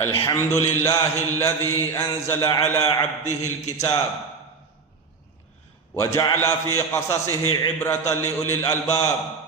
الحمد لله الذي أنزل على عبده الكتاب وجعل في قصصه عبرة لأولي الألباب.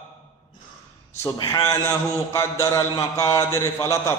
سبحانه قدر المقادر فلطف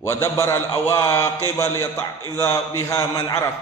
ودبر الأواقب ليتعظ بها من عرف.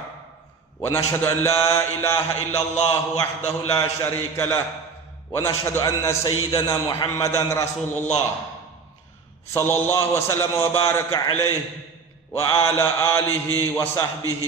ونشهد أن لا إله إلا الله وحده لا شريك له ونشهد أن سيدنا محمدا رسول الله صلى الله وسلم وبارك عليه وعلى آله وصحبه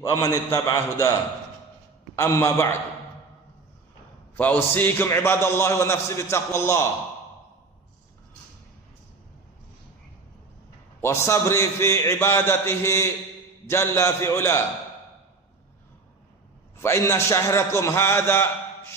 ومن اتبع هداه. أما بعد فأوصيكم عباد الله ونفسي بتقوى الله والصبر في عبادته جل في علاه، فإن شهركم هذا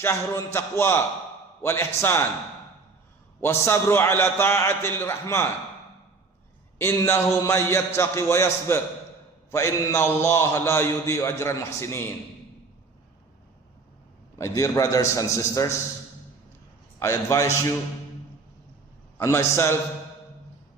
شهر تقوى والإحسان والصبر على طاعة الرحمن. إنه من يتقي ويصبر فإن الله لا يضيع أجر المحسنين. My dear brothers and sisters, I advise you and myself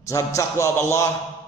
to have taqwa of Allah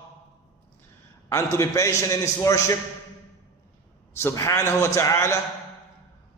and to be patient in His worship subhanahu wa ta'ala,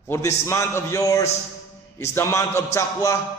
for this month of yours is the month of taqwa,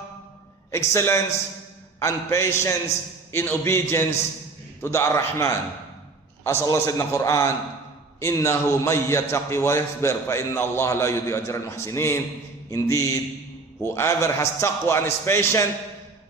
excellence and patience in obedience to the Ar-Rahman. As Allah said in the Quran, innahu may yattaqi wa yasbir fa inna Allah la yudhi'u ajra al-muhsinin. Indeed, whoever has taqwa and is patient,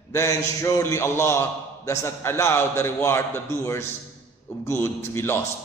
then surely Allah does not allow the reward, the doers of good, to be lost.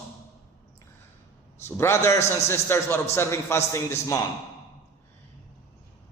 So brothers and sisters who are observing fasting this month,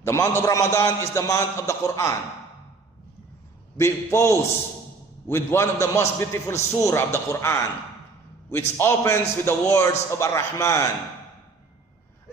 the month of Ramadan is the month of the Quran. Be posed with one of the most beautiful surah of the Quran, which opens with the words of Ar-Rahman.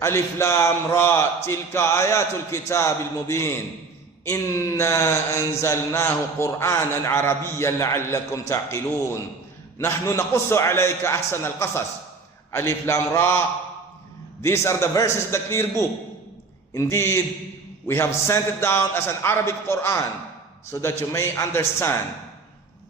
Alif Lam Ra, tilka ayatul kitab al-mubin, inna anzalnahu Qur'anan Arabiyyan la'allakum ta'qilun, nahnu naqussu alayka ahsan al-qasas. Alif Lam Ra, these are the verses of the clear book. Indeed, we have sent it down as an Arabic Quran so that you may understand.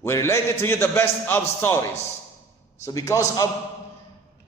We related to you the best of stories. So because of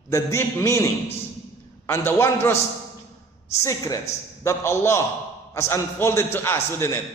the deep meanings and the wondrous secrets that Allah has unfolded to us within it,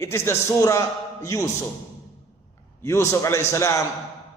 it is the Surah Yusuf. Yusuf alayhi salam,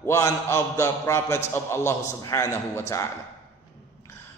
one of the prophets of Allah subhanahu wa ta'ala.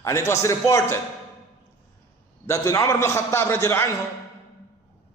And it was reported that when Umar ibn Khattab radiallahu anhu,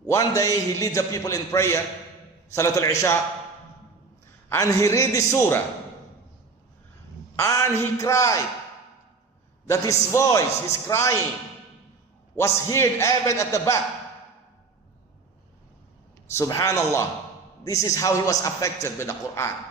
one day he leads the people in prayer, Salatul Isha, and he read the surah, and he cried that his voice, his crying, was heard even at the back. Subhanallah, this is how he was affected by the Quran.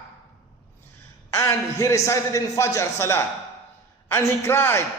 And he recited in Fajr Salah, and he cried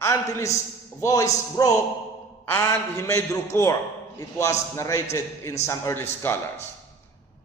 until his voice broke, and he made ruku'. It was narrated in some early scholars.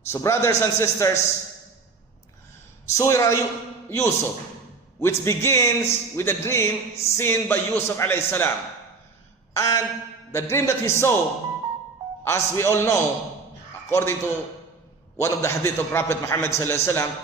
So brothers and sisters, Surah Yusuf, which begins with a dream seen by Yusuf alayhi salam, and the dream that he saw, as we all know, according to one of the hadith of Prophet Muhammad sallallahu alaihi wasallam,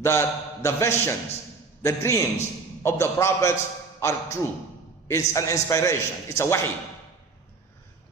that the visions, the dreams of the prophets are true. It's an inspiration. It's a wahi.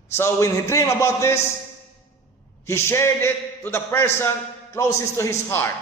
So when he dreamed about this, he shared it to the person closest to his heart,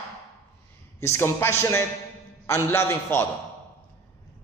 his compassionate and loving father.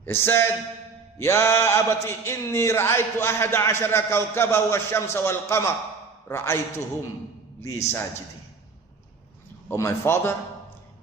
He said, Ya abati inni ra'aytu ahada ashara kawkaba wa shamsa wal qamar ra'aytuhum li sajidi. Oh my father,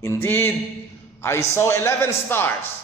indeed I saw 11 stars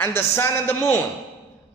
and the sun and the moon.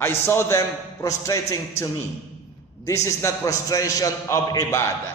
I saw them prostrating to me. This is not prostration of ibadah.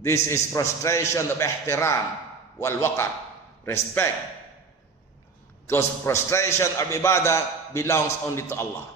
This is prostration of ihtiram wal waqar, respect. Because prostration of ibadah belongs only to Allah.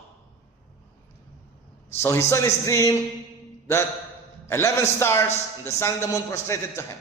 So he saw in his dream that 11 stars and the sun and the moon prostrated to him.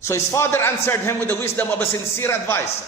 So his father answered him with the wisdom of a sincere advisor,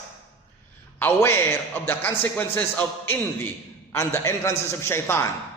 aware of the consequences of envy and the entrances of shaitan.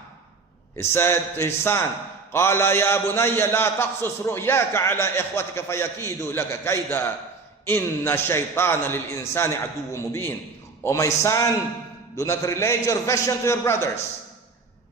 He said to his son, قال يا بني لا تقصص رؤياك على إخوتك فيكيدوا لك كيدا Inna shaytana lil insani aduwwun mubin. O my son, do not relate your vision to your brothers,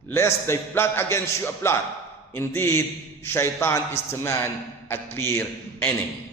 lest they plot against you a plot. Indeed, shaitan is to man a clear enemy.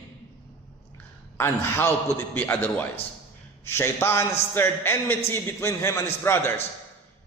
And how could it be otherwise? Shaitan stirred enmity between him and his brothers.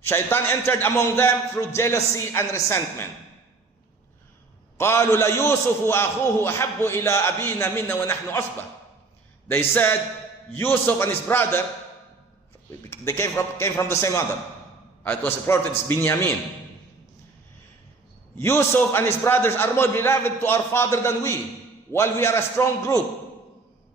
Shaitan entered among them through jealousy and resentment. قالوا ليوسف وأخوه أحب إلى أبينا منا ونحن عصبة. They said Yusuf and his brother, they came from the same mother. It was reported it's Binyamin. Yusuf and his brothers are more beloved to our father than we, while we are a strong group.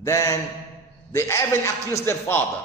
Then they even accused their father.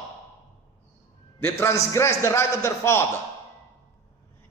They transgressed the right of their father.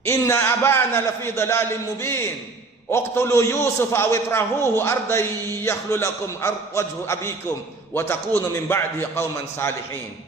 Inna abana lafi dalalin mubin. اقتلوا يوسف أو اطرحوه أرضا يخل لكم وجه أبيكم وتكونوا من بعده قوما صالحين.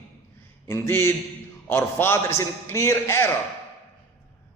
Indeed, our father is in clear error.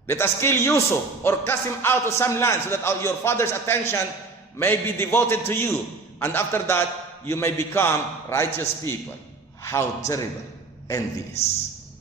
Let us kill Yusuf or cast him out to some land so that your father's attention may be devoted to you, and after that you may become righteous people. How terrible envy is.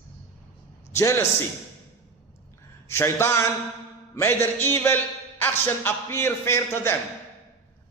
Jealousy. Shaitan made their evil action appear fair to them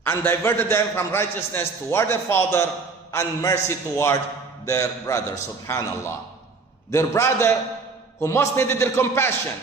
and diverted them from righteousness toward their father and mercy toward their brother. Subhanallah. Their brother who most needed their compassion,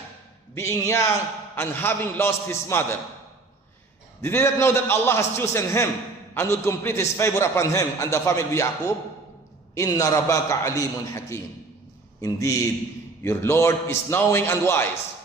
being young and having lost his mother. They did not know that Allah has chosen him and would complete his favor upon him and the family of Yaqub. Inna rabbaka alimun hakim. Indeed, your Lord is knowing and wise.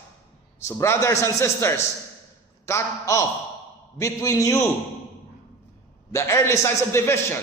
So brothers and sisters, cut off between you the early signs of division.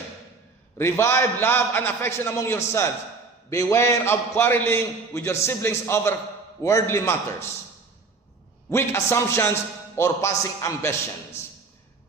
Revive love and affection among yourselves. Beware of quarreling with your siblings over worldly matters, weak assumptions, or passing ambitions.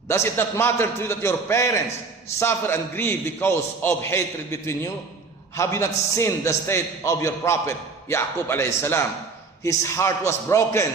Does it not matter to you that your parents suffer and grieve because of hatred between you? Have you not seen the state of your prophet Yaqub alayhi salam? His heart was broken.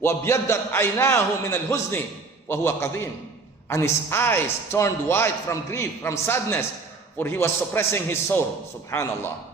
وَبْيَدَّتْ عَيْنَاهُ مِنَ الْحُزْنِ وَهُوَ قَدِيمٌ. And his eyes turned white from grief, from sadness, for he was suppressing his sorrow. Subhanallah.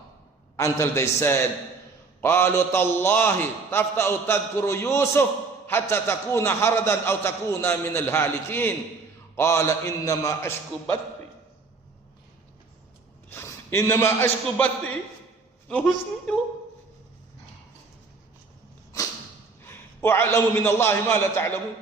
Until they said, قَالُوا تَاللَّهِ تَفْتَأُ تَذْكُرُ يُوسُفَ حَتَّى تَكُونَ حَرَدًا أَوْ تَكُونَ مِنَ الْهَالِكِينَ قَالَ إِنَّمَا أَشْكُ بَثِّي لِحُزْنِي وَعَلَمُ مِنَ اللَّهِ مَا لَا تَعْلَمُونَ.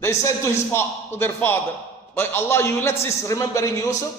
They said to their father, by Allah, you will not cease remembering Yusuf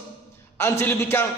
until you become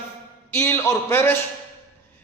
ill or perish.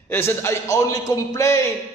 He said, I only complain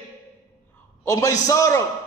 of my sorrow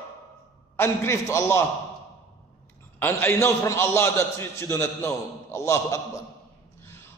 and grief to Allah. And I know from Allah that you do not know. Allahu Akbar.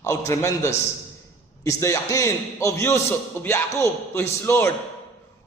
How tremendous is the yaqeen of Yusuf, of Yaqub to his Lord.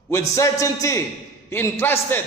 With certainty, he entrusted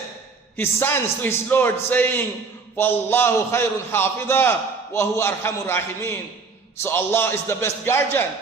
his sons to his Lord, saying, وَاللَّهُ خَيْرٌ حَافِظًا وَهُوَ أَرْحَمُ الرَّاحِمِينَ. So Allah is the best guardian,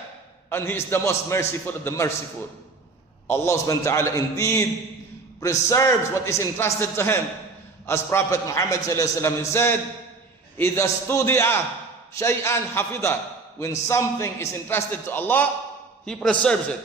and He is the most merciful of the merciful. Allah subhanahu wa ta'ala indeed preserves what is entrusted to Him. As Prophet Muhammad sallallahu alaihi wasallam said, إِذَا اسْتُودِعَ شَيْئًا حَفِظًا. When something is entrusted to Allah, He preserves it.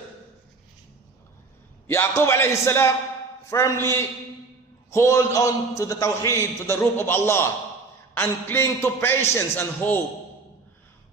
Yaqub alayhi salam firmly hold on to the tawheed, to the root of Allah, and cling to patience and hope.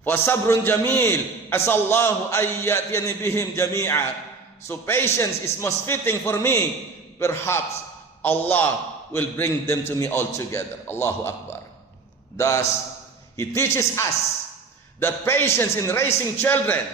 وَصَبْرٌ جَمِيلٌ أَسَى اللَّهُ أَن يَأْتِيَنِ بِهِمْ جَمِيعًا. So patience is most fitting for me. Perhaps Allah will bring them to me all together. Allahu Akbar. Thus, He teaches us that patience in raising children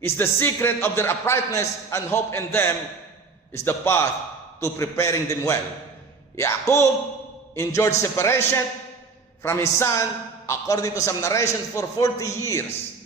is the secret of their uprightness, and hope in them is the path to preparing them well. Yaqub endured separation from his son, according to some narrations, for 40 years.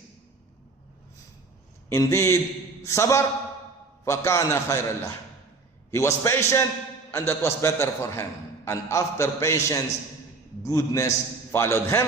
Indeed, sabar fakana khairan lah. He was patient, and that was better for him. And after patience, goodness followed him.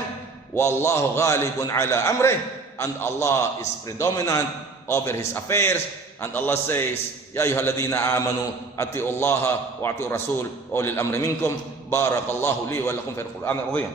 Wallahu ghalibun ala amrih. And Allah is predominant over His affairs. And Allah says, Ya ayyuhalladhina amanu ati'u Allah wa ati'u Rasul wa ulil amri minkum. Barakallahu li wa lakum fil Qur'an al-azim.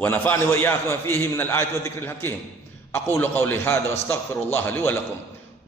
ونفعني وإياكم فيه من الآيات والذكر الحكيم. أقول قولي هذا واستغفر الله لي ولكم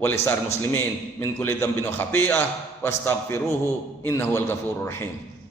ولسائر المسلمين من كل ذنب وخطيئة واستغفروه إنه هو الغفور الرحيم.